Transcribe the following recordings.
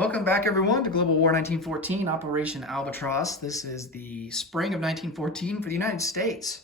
Welcome back, everyone, to Global War 1914, Operation Albatross. This is the spring of 1914 for the United States.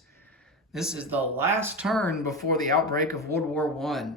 This is the last turn before the outbreak of World War I.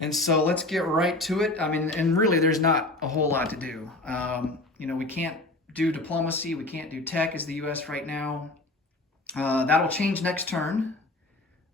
And so let's get right to it. And really, there's not a whole lot to do. We can't do diplomacy. We can't do tech as the U.S. right now. That'll change next turn.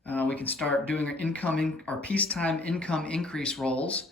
We can start doing our peacetime income increase roles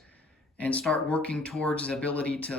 and start working towards the ability to,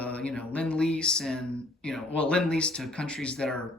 lend lease lend lease to countries that are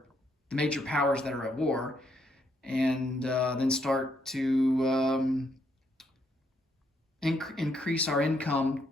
the major powers that are at war, and then start to increase our income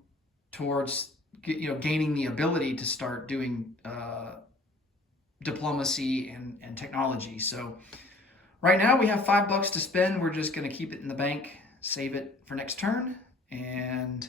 towards, gaining the ability to start doing diplomacy and technology. So right now we have $5 to spend. We're just going to keep it in the bank, save it for next turn, and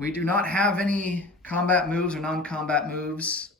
we do not have any combat moves or non-combat moves.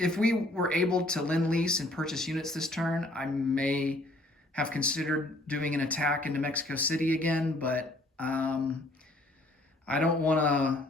If we were able to lend lease and purchase units this turn, I may have considered doing an attack into Mexico City again, but I don't want to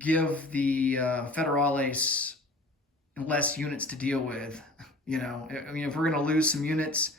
give the Federales less units to deal with. If we're going to lose some units,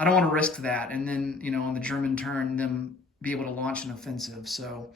I don't want to risk that. And then, on the German turn, them be able to launch an offensive. So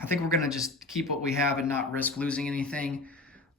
I think we're going to just keep what we have and not risk losing anything.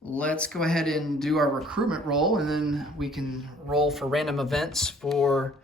Let's go ahead and do our recruitment roll, and then we can roll for random events for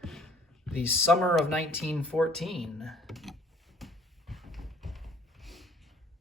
the summer of 1914.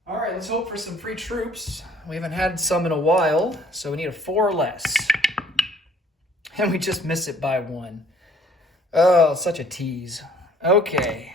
All right, let's hope for some free troops. We haven't had some in a while, so we need a 4 or less. And we just miss it by 1. Oh, such a tease. Okay.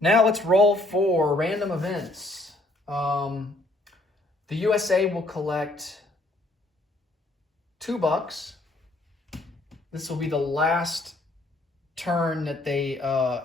Now let's roll for random events. The USA will collect $2. This will be the last turn that they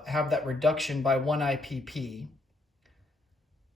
have that reduction by 1 IPP.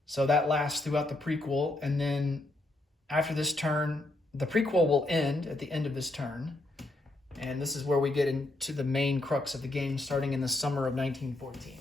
So that lasts throughout the prequel, and then after this turn, the prequel will end at the end of this turn. And this is where we get into the main crux of the game, starting in the summer of 1914.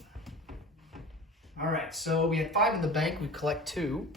All right, so we had 5 in the bank. We collect 2.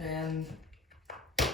And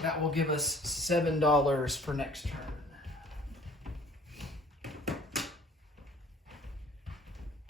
that will give us $7 for next turn.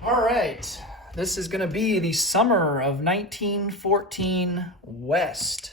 All right, this is going to be the summer of 1914 West.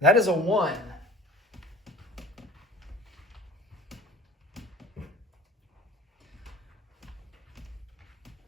That is a 1.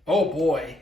Oh boy.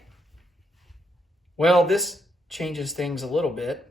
Well, this changes things a little bit.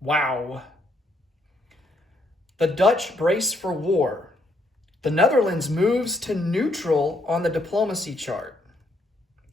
Wow. The Dutch brace for war. The Netherlands moves to neutral on the diplomacy chart.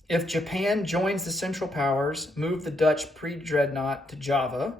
If Japan joins the Central Powers, move the Dutch pre-dreadnought to Java.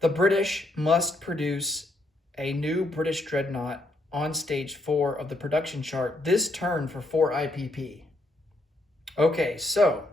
The British must produce a new British dreadnought on stage 4 of the production chart this turn for 4 IPP. Okay, so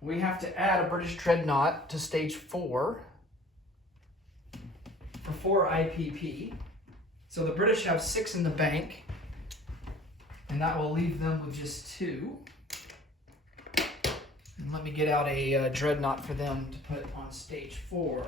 we have to add a British dreadnought to stage 4 for 4 IPP. So the British have 6 in the bank, and that will leave them with just 2. And let me get out a dreadnought for them to put on stage 4.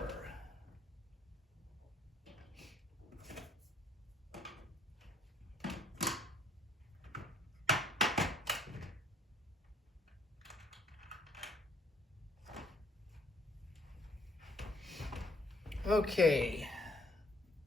Okay,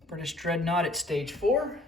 British dreadnought at stage 4.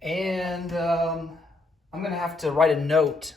And I'm going to have to write a note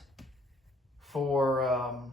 for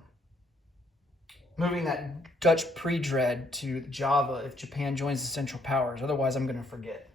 moving that Dutch pre-dread to Java if Japan joins the Central Powers. Otherwise, I'm going to forget.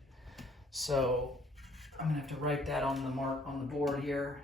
So I'm going to have to write that on the board here.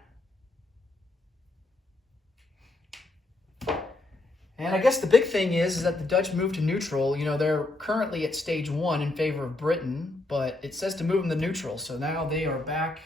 And I guess the big thing is that the Dutch moved to neutral. You know, they're currently at stage 1 in favor of Britain, but it says to move them to neutral. So now they are back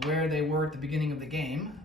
to where they were at the beginning of the game.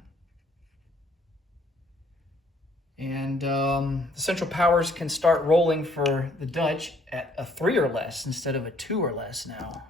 And the Central Powers can start rolling for the Dutch at a 3 or less instead of a 2 or less now.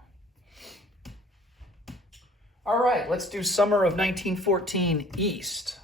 All right, let's do summer of 1914 East.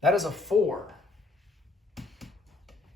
That is a 4.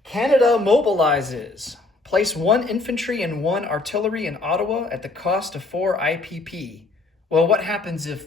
Canada mobilizes. Place 1 infantry and 1 artillery in Ottawa at the cost of 4 IPP. Well, what happens if,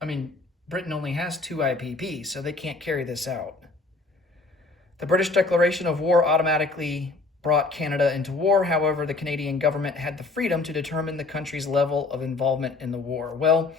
Britain only has 2 IPP, so they can't carry this out. The British declaration of war automatically brought Canada into war. However, the Canadian government had the freedom to determine the country's level of involvement in the war. Well,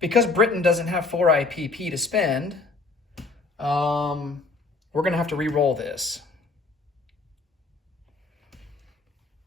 because Britain doesn't have 4 IPP to spend, we're going to have to re-roll this.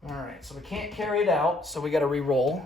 All right, so we can't carry it out, so we got to re-roll.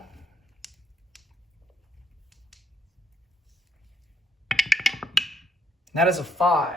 That is a 5.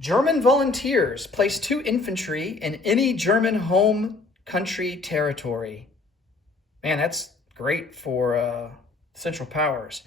German volunteers place 2 infantry in any German home country territory. Man, that's great for Central Powers.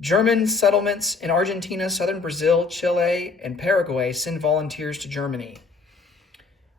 German settlements in Argentina, southern Brazil, Chile, and Paraguay send volunteers to Germany.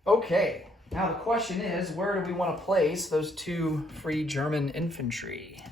Okay, now the question is, where do we want to place those 2 free German infantry?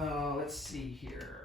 Let's see here.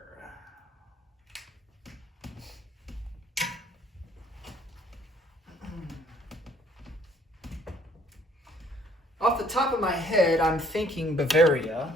Off the top of my head, I'm thinking Bavaria.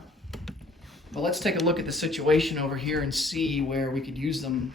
But let's take a look at the situation over here and see where we could use them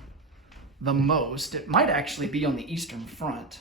the most. It might actually be on the Eastern Front.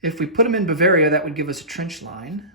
If we put them in Bavaria, that would give us a trench line.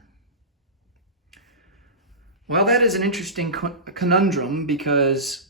Well, that is an interesting conundrum, because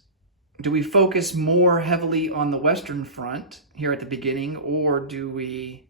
do we focus more heavily on the Western Front here at the beginning, or do we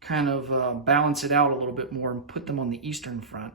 kind of balance it out a little bit more and put them on the Eastern Front?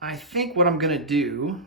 I think what I'm going to do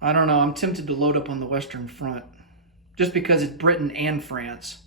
I don't know. I'm tempted to load up on the Western Front just because it's Britain and France.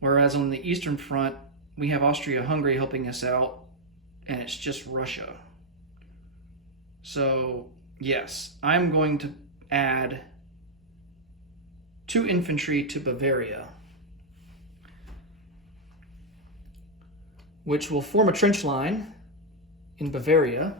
Whereas on the Eastern Front, we have Austria-Hungary helping us out, and it's just Russia. So, yes, I'm going to add 2 infantry to Bavaria, which will form a trench line in Bavaria,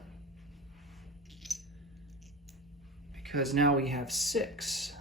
because now we have 6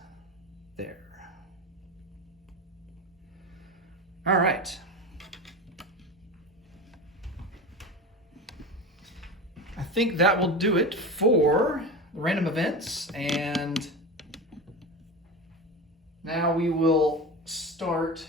there. All right. I think that will do it for random events, and now we will start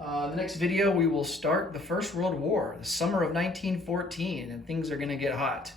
the next video. We will start the First World War, the summer of 1914, and things are going to get hot.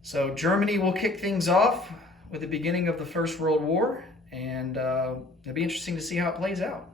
So Germany will kick things off with the beginning of the First World War, and it'll be interesting to see how it plays out.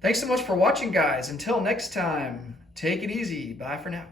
Thanks so much for watching, guys. Until next time, take it easy. Bye for now.